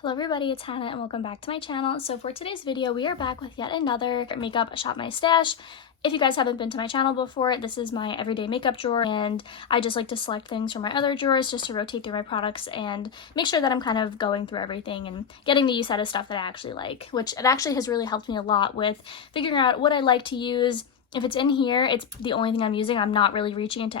Hello everybody, it's Hannah and welcome back to my channel. So for today's video, we are back with yet another makeup shop my stash. If you guys haven't been to my channel before, this is my everyday makeup drawer, and I just like to select things from my other drawers just to rotate through my products and make sure that I'm kind of going through everything and getting the use out of stuff that I actually like, which it actually has really helped me a lot with figuring out what I like to use. If it's in here, it's the only thing I'm using. I'm not really reaching into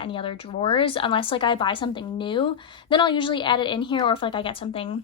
any other drawers unless like I buy something new, then I'll usually add it in here, or if like I get something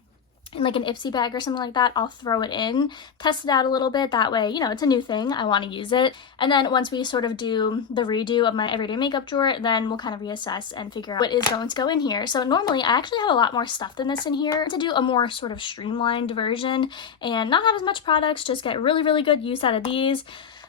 in like an Ipsy bag or something like that, I'll throw it in, test it out a little bit. That way, you know, it's a new thing, I want to use it. And then once we sort of do the redo of my everyday makeup drawer, then we'll kind of reassess and figure out what is going to go in here. So normally I actually have a lot more stuff than this in here to do a more sort of streamlined version and not have as much products, just get really good use out of these,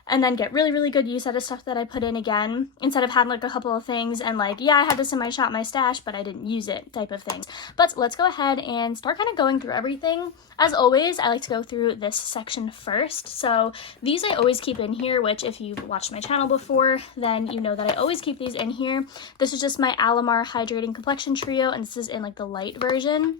and then get really good use out of stuff that I put in again, instead of having like a couple of things and like, yeah, I had this in my shop, my stash, but I didn't use it type of thing. But let's go ahead and start kind of going through everything. As always, I like to go through this section first. So these I always keep in here, which if you've watched my channel before, then you know that I always keep these in here. This is just my Alamar Hydrating Complexion Trio, and this is in like the light version.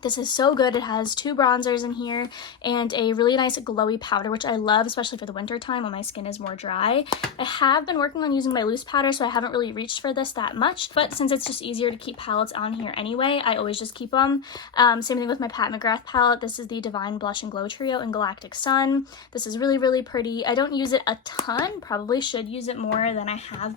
This is so good. It has 2 bronzers in here and a really nice glowy powder, which I love, especially for the winter time when my skin is more dry. I have been working on using my loose powder, so I haven't really reached for this that much, but since it's just easier to keep palettes on here anyway, I always just keep them. Same thing with my Pat McGrath palette. This is the Divine Blush and Glow Trio in Galactic Sun. This is really pretty. I don't use it a ton, probably should use it more than I have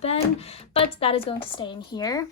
been, but that is going to stay in here.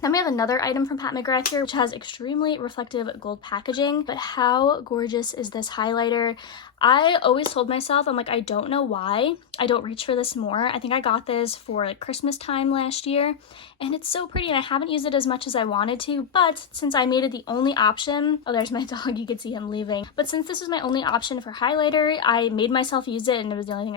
Then we have another item from Pat McGrath here, which has extremely reflective gold packaging. But how gorgeous is this highlighter? I always told myself, I'm like, I don't know why I don't reach for this more. I think I got this for like Christmas time last year, and it's so pretty, and I haven't used it as much as I wanted to, but since I made it the only option, oh, there's my dog, you could see him leaving. But since this was my only option for highlighter, I made myself use it, and it was the only thing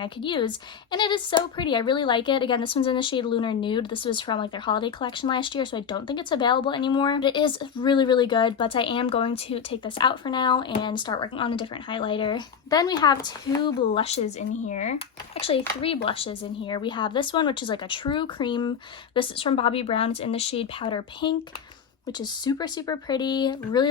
I could use, and it is so pretty. I really like it. Again, this one's in the shade Lunar Nude. This was from like their holiday collection last year, so I don't think it's available anymore, but it is really good. But I am going to take this out for now and start working on a different highlighter. Then we have 2 blushes in here, actually 3 blushes in here. We have this one, which is like a true cream. This is from Bobbi Brown. It's in the shade Powder Pink, which is super pretty. Really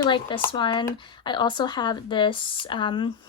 like this one. I also have this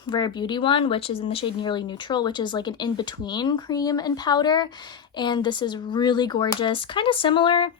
Rare Beauty one, which is in the shade Nearly Neutral, which is like an in-between cream and powder, and this is really gorgeous. Kind of similar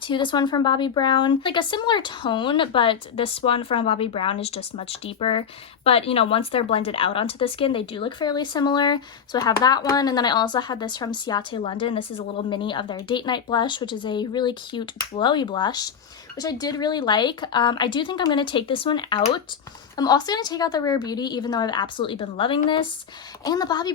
to this one from Bobbi Brown, like a similar tone, but this one from Bobbi Brown is just much deeper. But you know, once they're blended out onto the skin, they do look fairly similar. So I have that one, and then I also had this from Ciate London. This is a little mini of their Date Night blush, which is a really cute glowy blush, which I did really like. I do think I'm going to take this one out. I'm also going to take out the Rare Beauty, even though I've absolutely been loving this. And the Bobbi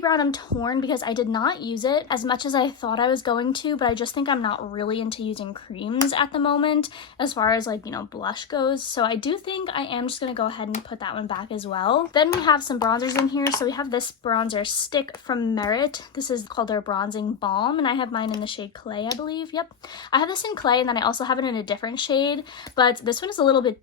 Brown, I'm torn because I did not use it as much as I thought I was going to, but I just think I'm not really into using creams at the moment as far as like, you know, blush goes. So I do think I am just going to go ahead and put that one back as well. Then we have some bronzers in here. So we have this bronzer stick from Merit. This is called their Bronzing Balm, and I have mine in the shade Clay, I believe. Yep. I have this in Clay, and then I also have it in a different shade, but this one is a little bit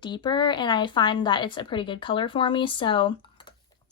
deeper, and I find that it's a pretty good color for me, so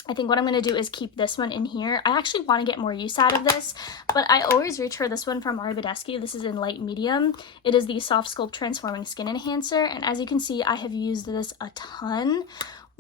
I think what I'm going to do is keep this one in here. I actually want to get more use out of this, but I always reach for this one from Mario Badescu. This is in light medium. It is the Soft Sculpt Transforming Skin Enhancer, and as you can see, I have used this a ton,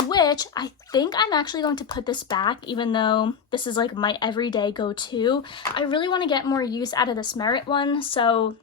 which I think I'm actually going to put this back, even though this is like my everyday go-to. I really want to get more use out of this Merit one, so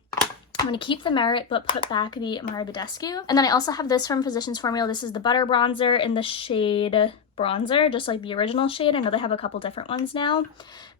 I'm going to keep the Merit, but put back the Mario Badescu. And then I also have this from Physicians Formula. This is the Butter Bronzer in the shade Bronzer, just like the original shade. I know they have a couple different ones now,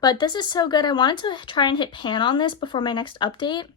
but this is so good. I wanted to try and hit pan on this before my next update,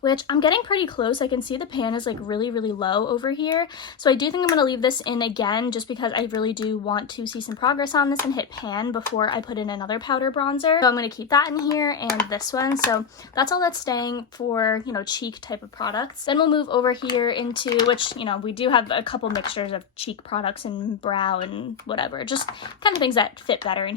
which I'm getting pretty close. I can see the pan is like really low over here. So I do think I'm going to leave this in again, just because I really do want to see some progress on this and hit pan before I put in another powder bronzer. So I'm going to keep that in here and this one. So that's all that's staying for, you know, cheek type of products. Then we'll move over here into, which, you know, we do have a couple mixtures of cheek products and brow and whatever, just kind of things that fit better in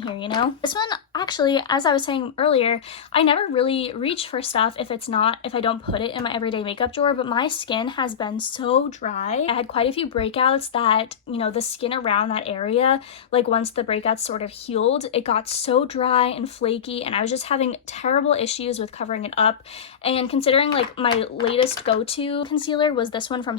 here, you know. This one, actually, as I was saying earlier, I never really reach for stuff if I don't put it in my everyday makeup drawer, but my skin has been so dry. I had quite a few breakouts that, you know, the skin around that area, like once the breakouts sort of healed, it got so dry and flaky, and I was just having terrible issues with covering it up. And considering like my latest go-to concealer was this one from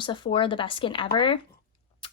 Sephora, the Best Skin Ever,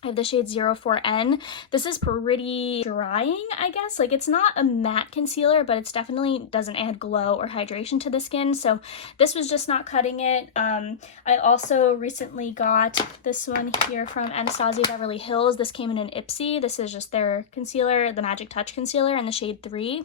I have the shade 04N. This is pretty drying, I guess. Like, it's not a matte concealer, but it's definitely doesn't add glow or hydration to the skin. So this was just not cutting it. I also recently got this one here from Anastasia Beverly Hills. This came in an Ipsy. This is just their concealer, the Magic Touch concealer in the shade 3.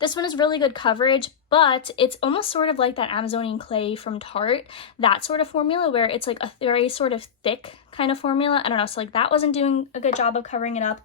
This one is really good coverage, but it's almost sort of like that Amazonian clay from Tarte, that sort of formula where it's like a very sort of thick kind of formula. I don't know, so like that wasn't doing a good job of covering it up.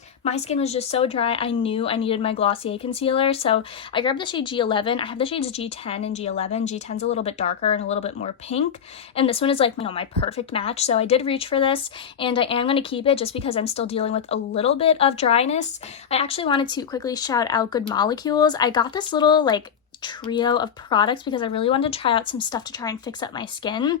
My skin was just so dry, I knew I needed my Glossier concealer, so I grabbed the shade G11. I have the shades G10 and G11. G10's a little bit darker and a little bit more pink, and this one is like, you know, my perfect match, so I did reach for this, and I am going to keep it just because I'm still dealing with a little bit of dryness. I actually wanted to quickly shout out Good Molecules. I got this little, like, trio of products because I really wanted to try out some stuff to try and fix up my skin,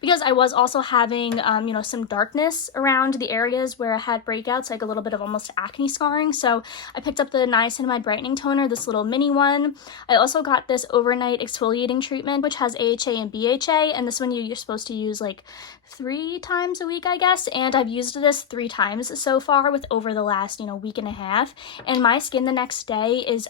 because I was also having you know, some darkness around the areas where I had breakouts, like a little bit of almost acne scarring. So I picked up the Niacinamide Brightening Toner, this little mini one. I also got this overnight exfoliating treatment, which has AHA and BHA, and this one you're supposed to use like 3 times a week, I guess, and I've used this 3 times so far with over the last, you know, week and a half, and my skin the next day is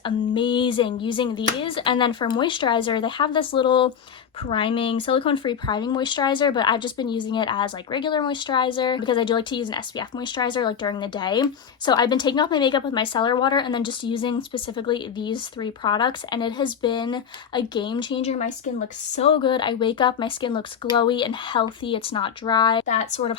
amazing using these. And then for moisturizer, they have this little priming, silicone-free priming moisturizer, but I've just been using it as like regular moisturizer because I do like to use an SPF moisturizer like during the day. So I've been taking off my makeup with my cellar water and then just using specifically these 3 products, and it has been a game changer. My skin looks so good. I wake up, my skin looks glowy and healthy. It's not dry. That sort of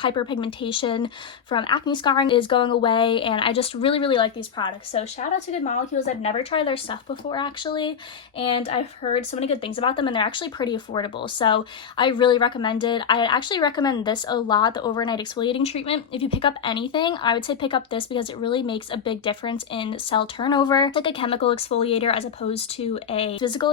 hyperpigmentation from acne scarring is going away, and I just really, really like these products. So shout out to Good Molecules. I've never tried their stuff before actually, and I've heard so many good things about them, and they're actually pretty affordable, so I really recommend it. I actually recommend this a lot, the overnight exfoliating treatment. If you pick up anything, I would say pick up this because it really makes a big difference in cell turnover. It's like a chemical exfoliator as opposed to a physical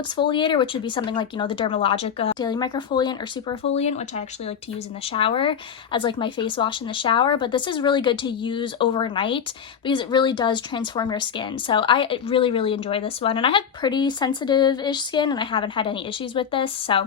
exfoliator, which would be something like, you know, the Dermalogic Daily Microfoliant or Superfoliant, which I actually like to use in the shower as like my face wash in the shower. But this is really good to use overnight because it really does transform your skin. So I really, really enjoy this one, and I have pretty sensitive-ish skin and I haven't had any issues with this, so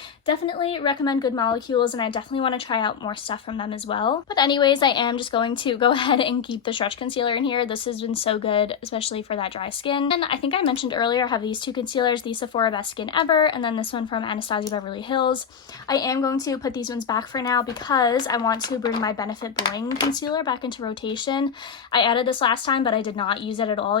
definitely recommend Good Molecules, and I definitely want to try out more stuff from them as well. But anyways, I am just going to go ahead and keep the stretch concealer in here. This has been so good, especially for that dry skin. And I think I mentioned earlier I have these 2 concealers, the Sephora Best Skin Ever, and then this one from Anastasia Beverly Hills. I am going to put these ones back for now because I want to bring my Benefit Bling concealer back into rotation. I added this last time, but I did not use it at all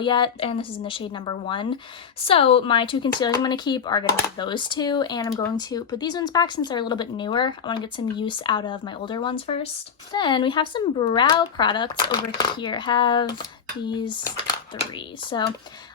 yet, and this is in the shade number 1. So my 2 concealers I'm going to keep are going to be those 2, and I'm going to put these ones back since they're a little bit newer. I want to get some use out of my older ones first. Then we have some brow products over here. I have these 3. So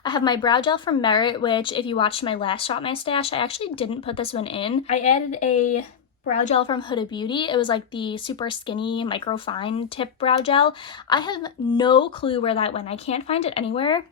I have my brow gel from Merit, which if you watched my last Shop My Stash, I actually didn't put this one in. I added a brow gel from Huda Beauty. It was like the super skinny micro fine tip brow gel. I have no clue where that went. I can't find it anywhere.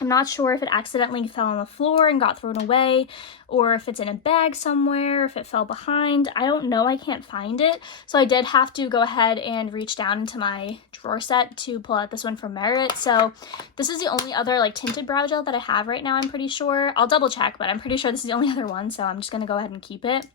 I'm not sure if it accidentally fell on the floor and got thrown away, or if it's in a bag somewhere, if it fell behind. I don't know, I can't find it. So I did have to go ahead and reach down into my drawer set to pull out this one from Merit. So this is the only other like tinted brow gel that I have right now, I'm pretty sure. I'll double check, but I'm pretty sure this is the only other one, so I'm just gonna go ahead and keep it.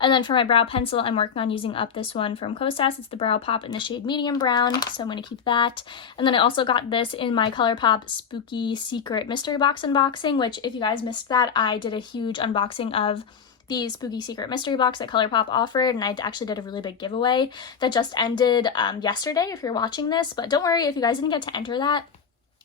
And then for my brow pencil, I'm working on using up this one from Kosas. It's the Brow Pop in the shade medium brown, so I'm gonna keep that. And then I also got this in my ColourPop Spooky Secret Mystery Box unboxing, which if you guys missed that, I did a huge unboxing of the Spooky Secret Mystery Box that ColourPop offered, and I actually did a really big giveaway that just ended yesterday if you're watching this. But don't worry if you guys didn't get to enter that.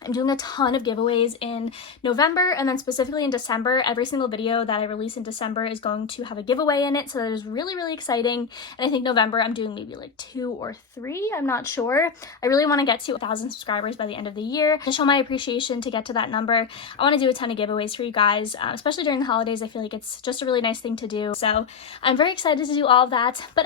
I'm doing a ton of giveaways in November, and then specifically in December. Every single video that I release in December is going to have a giveaway in it, so that is really, really exciting. And I think November I'm doing maybe like 2 or 3, I'm not sure. I really want to get to 1,000 subscribers by the end of the year to show my appreciation to get to that number. I want to do a ton of giveaways for you guys, especially during the holidays. I feel like it's just a really nice thing to do, so I'm very excited to do all of that. But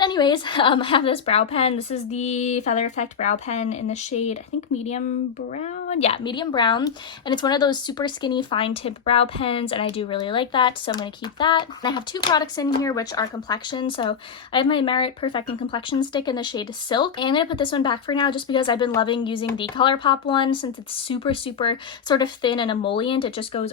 anyways, I have this brow pen. This is the Feather Effect brow pen in the shade, I think medium brown. Yeah, medium brown, and it's one of those super skinny fine tip brow pens, and I do really like that, so I'm going to keep that. And I have two products in here which are complexion, so I have my Merit Perfecting Complexion Stick in the shade Silk, and I'm going to put this one back for now just because I've been loving using the ColourPop one since it's super sort of thin and emollient. It just goes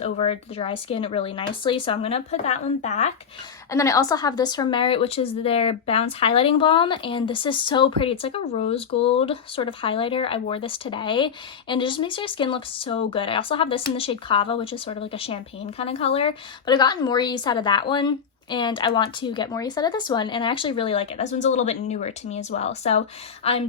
over the dry skin really nicely, so I'm going to put that one back. And then I also have this from Merit, which is their Bounce Highlighting Balm, and this is so pretty. It's like a rose gold sort of highlighter. I wore this today, and it just makes your skin look so good. I also have this in the shade Kava, which is sort of like a champagne kind of color, but I've gotten more use out of that one, and I want to get more use out of this one, and I actually really like it. This one's a little bit newer to me as well, so I'm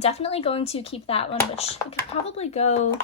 definitely going to keep that one, which I could probably go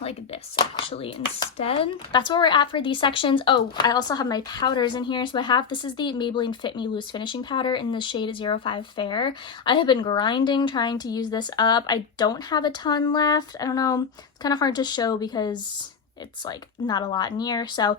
like this actually instead. That's where we're at for these sections. Oh, I also have my powders in here. So I have, this is the Maybelline Fit Me Loose Finishing Powder in the shade 05 Fair. I have been grinding trying to use this up. I don't have a ton left. I don't know, it's kind of hard to show because it's like not a lot in here, so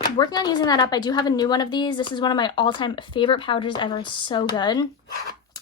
I'm working on using that up. I do have a new one of these. This is one of my all-time favorite powders ever. It's so good.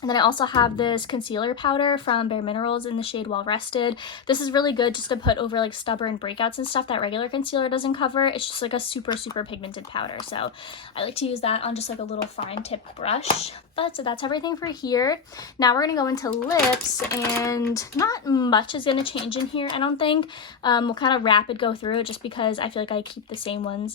And then I also have this concealer powder from Bare Minerals in the shade Well Rested. This is really good just to put over like stubborn breakouts and stuff that regular concealer doesn't cover. It's just like a super pigmented powder, so I like to use that on just like a little fine tip brush. But so that's everything for here. Now we're gonna go into lips, and not much is gonna change in here, I don't think. We'll kind of rapid go through it just because I feel like I keep the same ones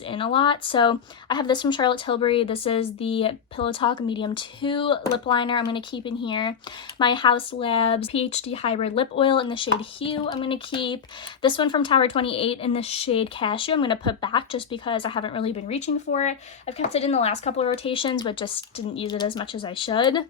in a lot. So I have this from Charlotte Tilbury. This is the Pillow Talk Medium 2 lip liner. I'm gonna keep in here my House Labs PhD Hybrid Lip Oil in the shade Hue. I'm going to keep this one from Tower 28 in the shade Cashew. I'm going to put back just because I haven't really been reaching for it. I've kept it in the last couple of rotations, but just didn't use it as much as I should.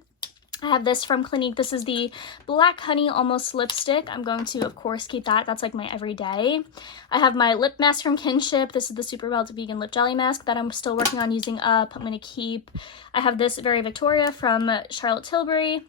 I have this from Clinique. This is the Black Honey Almost Lipstick. I'm going to, of course, keep that. That's like my everyday. I have my lip mask from Kinship. This is the Super Welt Vegan Lip Jelly Mask that I'm still working on using up. I'm going to keep. I have this Very Victoria from Charlotte Tilbury.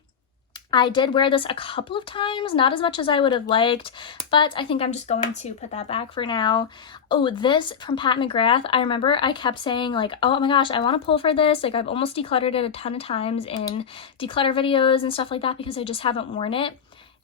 I did wear this a couple of times, not as much as I would have liked, but I think I'm just going to put that back for now. Oh, this from Pat McGrath. I remember I kept saying like, oh my gosh, I want to pull for this. Like I've almost decluttered it a ton of times in declutter videos and stuff like that because I just haven't worn it.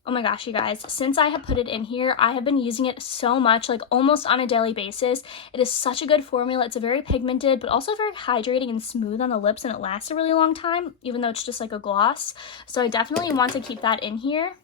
Oh my gosh, you guys, since I have put it in here, I have been using it so much, like almost on a daily basis. It is such a good formula. It's a very pigmented, but also very hydrating and smooth on the lips, and it lasts a really long time, even though it's just like a gloss. So I definitely want to keep that in here.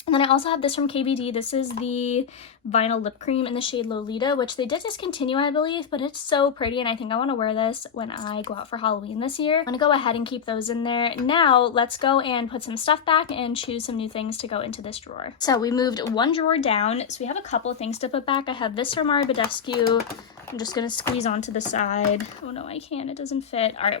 And then I also have this from KBD. This is the Vinyl Lip Cream in the shade Lolita, which they did discontinue, I believe, but it's so pretty, and I think I want to wear this when I go out for Halloween this year. I'm going to go ahead and keep those in there. Now, let's go and put some stuff back and choose some new things to go into this drawer. So we moved one drawer down, so we have a couple of things to put back. I have this from Mari Badescu. I'm just going to squeeze onto the side. Oh no, I can't. It doesn't fit. All right,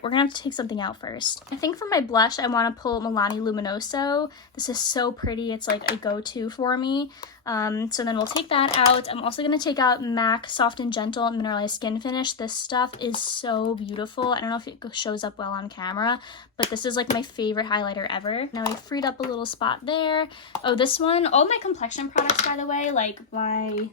we're going to have to take something out first. I think for my blush, I want to pull Milani Luminoso. This is so pretty. It's like a go-to for me. So then we'll take that out. I'm also going to take out MAC Soft and Gentle Mineralized Skin Finish. This stuff is so beautiful. I don't know if it shows up well on camera, but this is like my favorite highlighter ever. Now I freed up a little spot there. Oh, this one, all my complexion products, by the way, like my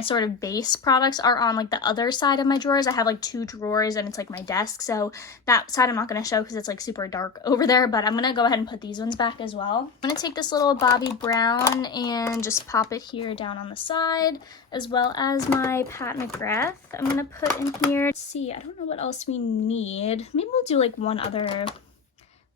sort of base products are on like the other side of my drawers. I have like two drawers and it's like my desk, so that side I'm not going to show because it's like super dark over there, but I'm going to go ahead and put these ones back as well. I'm going to take this little Bobbi Brown and just pop it here down on the side, as well as my Pat McGrath I'm going to put in here. Let's see, I don't know what else we need. Maybe we'll do like one other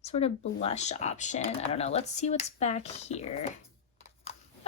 sort of blush option. I don't know. Let's see what's back here.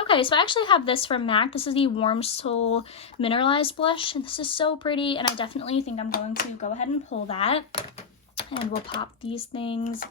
Okay, so I actually have this from MAC. This is the Warm Soul Mineralized Blush, and this is so pretty, and I definitely think I'm going to go ahead and pull that. And we'll pop these things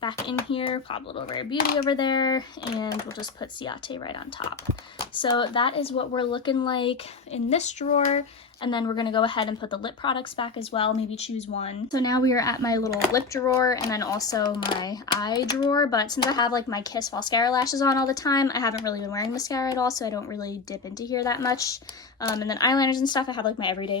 back in here, pop a little Rare Beauty over there, and we'll just put Ciate right on top. So that is what we're looking like in this drawer. And then we're going to go ahead and put the lip products back as well, maybe choose one. So now we are at my little lip drawer and then also my eye drawer. But since I have like my Kiss Mascara lashes on all the time, I haven't really been wearing mascara at all, so I don't really dip into here that much. And then eyeliners and stuff, I have like my everyday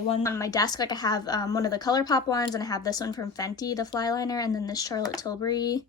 one. On my desk, like I have one of the ColourPop ones, and I have this one from Fenty, the Fly Liner, and then this Charlotte Tilbury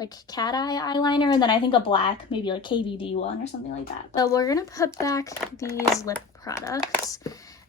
like cat eye eyeliner, and then I think a black, maybe like KVD one or something like that. But we're gonna put back these lip products.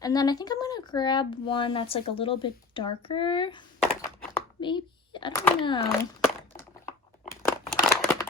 And then I think I'm gonna grab one that's like a little bit darker, maybe, I don't know.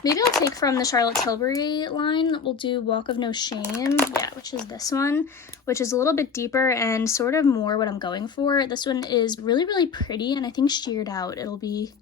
Maybe I'll take from the Charlotte Tilbury line. We'll do Walk of No Shame, yeah, which is this one, which is a little bit deeper and sort of more what I'm going for. This one is really, really pretty, and I think sheared out, it'll be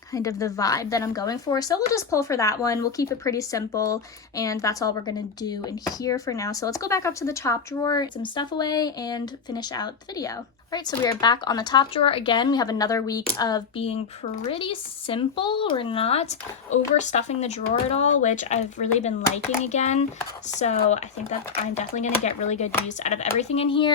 kind of the vibe that I'm going for. So we'll just pull for that one. We'll keep it pretty simple, and that's all we're gonna do in here for now. So let's go back up to the top drawer, get some stuff away, and finish out the video. All right, so we are back on the top drawer again. We have another week of being pretty simple. We're not overstuffing the drawer at all, which I've really been liking again. So I think that I'm definitely gonna get really good use out of everything in here.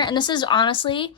And this is honestly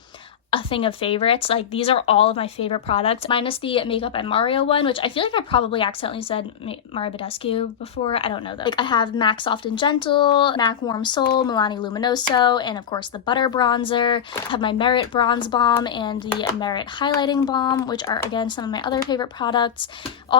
a thing of favorites. Like, these are all of my favorite products, minus the Makeup by Mario one, which I feel like I probably accidentally said Mario Badescu before. I don't know though. Like, I have MAC Soft and Gentle, MAC Warm Soul, Milani Luminoso, and of course the Butter Bronzer. I have my Merit Bronze Balm and the Merit Highlighting Balm, which are again some of my other favorite products.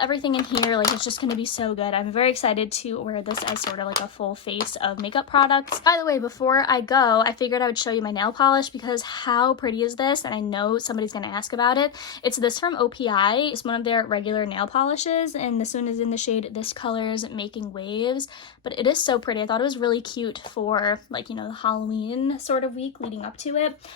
Everything in here, like, it's just gonna be so good. I'm very excited to wear this as sort of like a full face of makeup products. By the way, before I go, I figured I would show you my nail polish, because how pretty is this? And I know somebody's gonna ask about it. It's this from OPI. It's one of their regular nail polishes, and this one is in the shade This Color's Making Waves, but it is so pretty. I thought it was really cute for, like, you know, the Halloween sort of week leading up to it.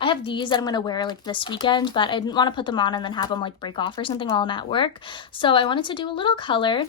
I have these that I'm gonna wear like this weekend, but I didn't want to put them on and then have them like break off or something while I'm at work, so I wanted to do a little color.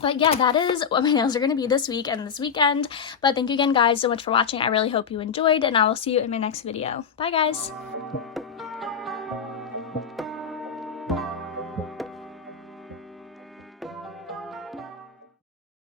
But yeah, that is what my nails are going to be this week and this weekend. But thank you again, guys, so much for watching. I really hope you enjoyed, and I will see you in my next video. Bye, guys.